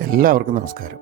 എല്ലാവർക്കും നമസ്കാരം.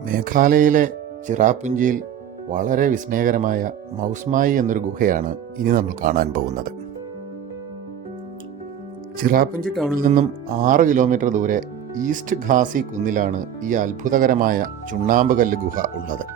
മേഘാലയയിലെ ചിറാപുഞ്ചിയിൽ വളരെ വിസ്മയകരമായ മൗസ്മായി എന്നൊരു ഗുഹയാണ് ഇനി നമ്മൾ കാണാൻ പോകുന്നത്. ചിറാപുഞ്ചി ടൗണിൽ നിന്നും 6 കിലോമീറ്റർ ദൂരെ ഈസ്റ്റ് ഖാസി കുന്നിലാണ് ഈ അത്ഭുതകരമായ ചുണ്ണാമ്പുകല്ല് ഗുഹ ഉള്ളത്.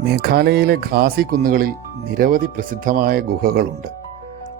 മേഘാലയയിലെ ഖാസി കുന്നുകളിൽ നിരവധി പ്രസിദ്ധമായ ഗുഹകളുണ്ട്.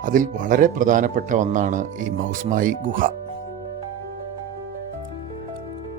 അതിൽ വളരെ പ്രധാനപ്പെട്ട ഒന്നാണ് ഈ മൗസ്മായി ഗുഹ.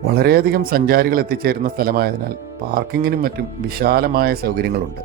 വളരെയധികം സഞ്ചാരികൾ എത്തിച്ചേരുന്ന സ്ഥലമായതിനാൽ പാർക്കിങ്ങിനും മറ്റും വിശാലമായ സൗകര്യങ്ങളുണ്ട്.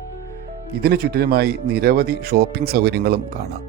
ഇതിനു ചുറ്റിലുമായി നിരവധി ഷോപ്പിംഗ് സൗകര്യങ്ങളും കാണാം.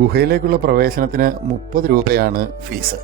ഗുഹയിലേക്കുള്ള പ്രവേശനത്തിന് 30 രൂപയാണ് ഫീസ്.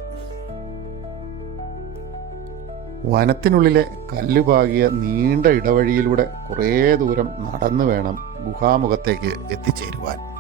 വനത്തിനുള്ളിലെ കല്ലുപാകിയ നീണ്ട ഇടവഴിയിലൂടെ കുറേ ദൂരം നടന്നു വേണം ഗുഹാമുഖത്തേക്ക് എത്തിച്ചേരുവാൻ.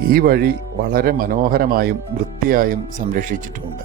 ഈ വഴി വളരെ മനോഹരമായും വൃത്തിയായും സംരക്ഷിച്ചിട്ടുമുണ്ട്.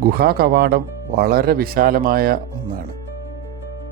ഗുഹാ കവാടം വളരെ വിശാലമായ ഒന്നാണ്.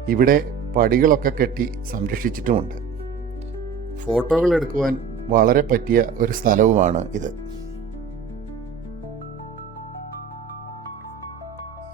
ഇവിടെ പടികളൊക്കെ കെട്ടി സംരക്ഷിച്ചിട്ടുമുണ്ട്. ഫോട്ടോകൾ എടുക്കുവാൻ വളരെ പറ്റിയ ഒരു സ്ഥലവുമാണ് ഇത്.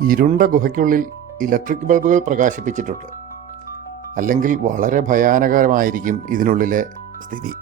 ഇരുണ്ട ഗുഹയ്ക്കുള്ളിൽ ഇലക്ട്രിക് ബൾബുകൾ പ്രകാശിപ്പിച്ചിട്ടുണ്ട്. അല്ലെങ്കിൽ വളരെ ഭയാനകരമായിരിക്കും ഇതിനുള്ളിലെ സ്ഥിതി.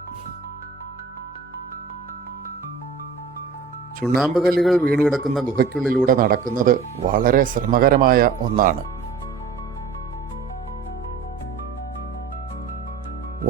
ചുണ്ണാമ്പുകല്ലുകൾ വീണുകിടക്കുന്ന ഗുഹയ്ക്കുള്ളിലൂടെ നടക്കുന്നത് വളരെ ശ്രമകരമായ ഒന്നാണ്.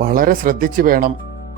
വളരെ ശ്രദ്ധിച്ചു വേണം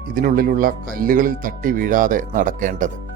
ഇതിനുള്ളിലുള്ള കല്ലുകളിൽ തട്ടി വീഴാതെ നടക്കേണ്ടത്.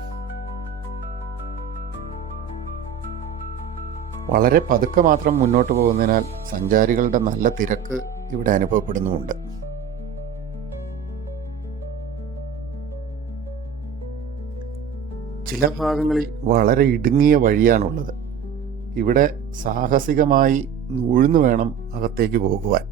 വളരെ പതുക്കെ മാത്രം മുന്നോട്ട് പോകുന്നതിനാൽ സഞ്ചാരികളുടെ നല്ല തിരക്ക് ഇവിടെ അനുഭവപ്പെടുന്നുമുണ്ട്. ചില ഭാഗങ്ങളിൽ വളരെ ഇടുങ്ങിയ വഴിയാണുള്ളത്. ഇവിടെ സാഹസികമായി നുഴഞ്ഞു വേണം അകത്തേക്ക് പോകുവാൻ.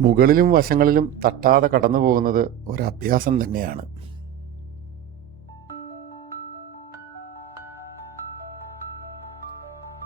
മുകളിലും വശങ്ങളിലും തട്ടാതെ കടന്നു പോകുന്നത് ഒരു അഭ്യാസം തന്നെയാണ്.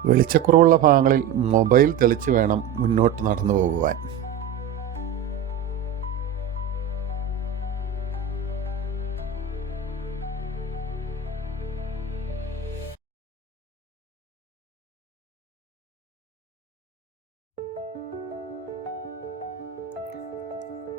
വെളിച്ചക്കുറവുള്ള ഭാഗങ്ങളിൽ മൊബൈൽ തെളിച്ച് വേണം മുന്നോട്ട് നടന്നു പോകുവാൻ.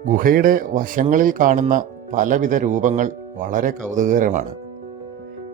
ഗുഹയുടെ വശങ്ങളിൽ കാണുന്ന പലവിധ രൂപങ്ങൾ വളരെ കൗതുകകരമാണ്.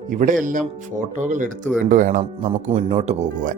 ഇവിടെയെല്ലാം ഫോട്ടോകൾ എടുത്തു വേണം നമുക്ക് മുന്നോട്ട് പോകുവാൻ.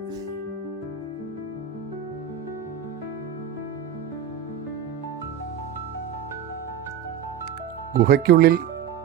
ഗുഹയ്ക്കുള്ളിൽ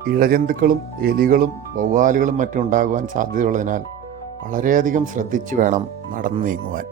ഇഴജന്തുക്കളും എലികളും വവ്വാലുകളും മറ്റും ഉണ്ടാകുവാൻ സാധ്യതയുള്ളതിനാൽ വളരെയധികം ശ്രദ്ധിച്ചു വേണം നടന്നു നീങ്ങുവാൻ.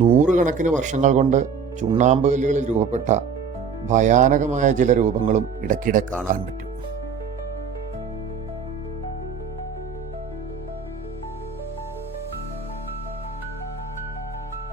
നൂറുകണക്കിന് വർഷങ്ങൾ കൊണ്ട് ചുണ്ണാമ്പുകല്ലുകളിൽ രൂപപ്പെട്ട ഭയാനകമായ ചില രൂപങ്ങളും ഇടയ്ക്കിടെ കാണാൻ പറ്റും.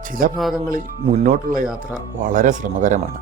ചില ഭാഗങ്ങളിൽ മുന്നോട്ടുള്ള യാത്ര വളരെ ശ്രമകരമാണ്.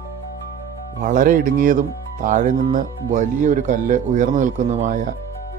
വളരെ ഇടുങ്ങിയതും താഴെ നിന്ന് വലിയൊരു കല്ല് ഉയർന്നു നിൽക്കുന്നതുമായ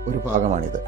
ഒരു ഭാഗമാണിത്.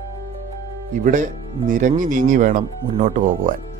ഇവിടെ നിരങ്ങി നീങ്ങി വേണം മുന്നോട്ട് പോകുവാൻ.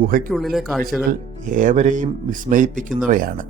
ഗുഹയ്ക്കുള്ളിലെ കാഴ്ചകൾ ഏവരെയും വിസ്മയിപ്പിക്കുന്നവയാണ്.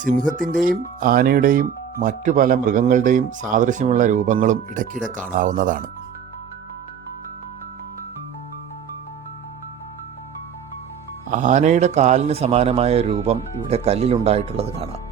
സിംഹത്തിൻ്റെയും ആനയുടെയും മറ്റു പല മൃഗങ്ങളുടെയും സാദൃശ്യമുള്ള രൂപങ്ങളും ഇടയ്ക്കിടെ കാണാവുന്നതാണ്. ആനയുടെ കാലിന് സമാനമായ രൂപം ഇവിടെ കല്ലിലുണ്ടായിട്ടുള്ളത് കാണാം.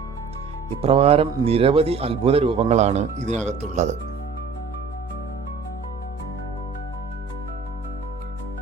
ഇപ്രകാരം നിരവധി അത്ഭുത രൂപങ്ങളാണ് ഇതിനകത്തുള്ളത്.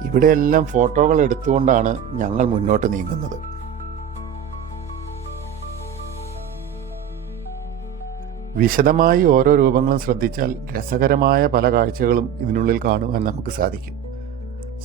ഇവിടെയെല്ലാം ഫോട്ടോകൾ എടുത്തുകൊണ്ടാണ് ഞങ്ങൾ മുന്നോട്ട് നീങ്ങുന്നത്. വിശദമായി ഓരോ രൂപങ്ങളും ശ്രദ്ധിച്ചാൽ രസകരമായ പല കാഴ്ചകളും ഇതിനുള്ളിൽ കാണുവാൻ നമുക്ക് സാധിക്കും.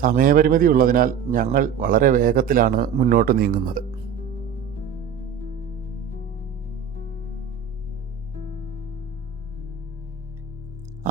സമയപരിമിതി ഉള്ളതിനാൽ ഞങ്ങൾ വളരെ വേഗത്തിലാണ് മുന്നോട്ട് നീങ്ങുന്നത്.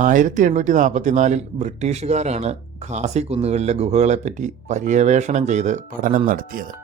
ആയിരത്തി 1844 ബ്രിട്ടീഷുകാരാണ് ഖാസി കുന്നുകളിലെ ഗുഹകളെപ്പറ്റി പര്യവേഷണം ചെയ്ത് പഠനം നടത്തിയത്.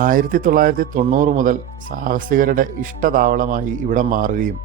1990 മുതൽ സാഹസികരുടെ ഇഷ്ടതാവളമായി ഇവിടം മാറുകയും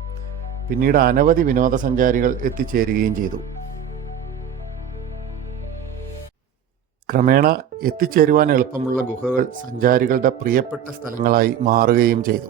പിന്നീട് അനവധി വിനോദസഞ്ചാരികൾ എത്തിച്ചേരുകയും ചെയ്തു. ക്രമേണ എത്തിച്ചേരുവാൻ എളുപ്പമുള്ള ഗുഹകൾ സഞ്ചാരികളുടെ പ്രിയപ്പെട്ട സ്ഥലങ്ങളായി മാറുകയും ചെയ്തു.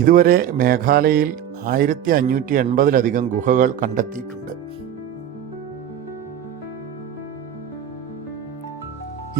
ഇതുവരെ മേഘാലയയിൽ 1580-ലധികം ഗുഹകൾ കണ്ടെത്തിയിട്ടുണ്ട്.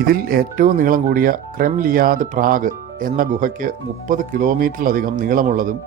ഇതിൽ ഏറ്റവും നീളം കൂടിയ ക്രെം ലിയാദ് പ്രാഗ് എന്ന ഗുഹയ്ക്ക് 30 കിലോമീറ്ററിലധികം നീളമുള്ളതും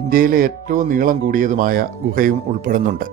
ഇന്ത്യയിലെ ഏറ്റവും നീളം കൂടിയതുമായ ഗുഹയും ഉൾപ്പെടുന്നുണ്ട്.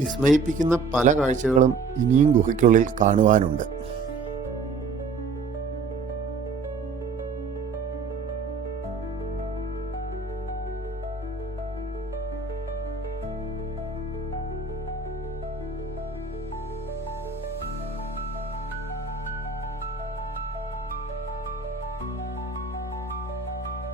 വിസ്മയിപ്പിക്കുന്ന പല കാഴ്ചകളും ഇനിയും ഗുഹയ്ക്കുള്ളിൽ കാണുവാനുണ്ട്.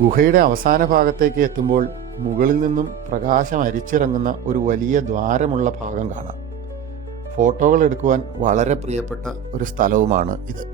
ഗുഹയുടെ അവസാന ഭാഗത്തേക്ക് എത്തുമ്പോൾ മുകളിൽ നിന്നും പ്രകാശം അരിച്ചിറങ്ങുന്ന ഒരു വലിയ ദ്വാരമുള്ള ഭാഗം കാണാം. ഫോട്ടോകൾ എടുക്കുവാൻ വളരെ പ്രിയപ്പെട്ട ഒരു സ്ഥലവുമാണ് ഇത്.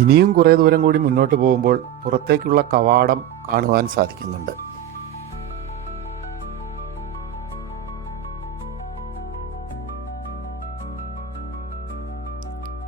ഇനിയും കുറേ ദൂരം കൂടി മുന്നോട്ട് പോകുമ്പോൾ പുറത്തേക്കുള്ള കവാടം കാണുവാൻ സാധിക്കുന്നുണ്ട്.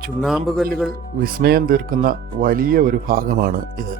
ചുണ്ണാമ്പുകല്ലുകൾ വിസ്മയം തീർക്കുന്ന വലിയ ഒരു ഭാഗമാണ് ഇത്.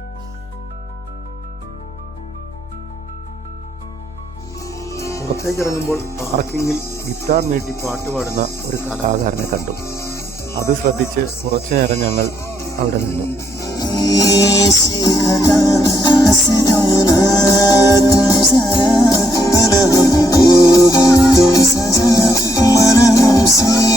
പുറത്തേക്ക് ഇറങ്ങുമ്പോൾ പാർക്കിങ്ങിൽ ഗിറ്റാർ നീട്ടി പാട്ടുപാടുന്ന ഒരു കലാകാരനെ കണ്ടു. അത് ശ്രദ്ധിച്ച് കുറച്ചു നേരം ഞങ്ങൾ അവിടെ നിന്നു.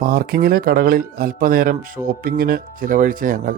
പാർക്കിങ്ങിലെ കടകളിൽ അല്പനേരം ഷോപ്പിങ്ങിന് ചിലവഴിച്ച ഞങ്ങൾ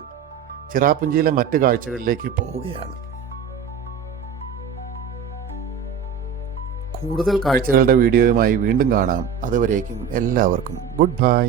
ചിറാപുഞ്ചിയിലെ മറ്റ് കാഴ്ചകളിലേക്ക് പോവുകയാണ്. കൂടുതൽ കാഴ്ചകളുടെ വീഡിയോയുമായി വീണ്ടും കാണാം. അതുവരേക്കും എല്ലാവർക്കും ഗുഡ് ബൈ.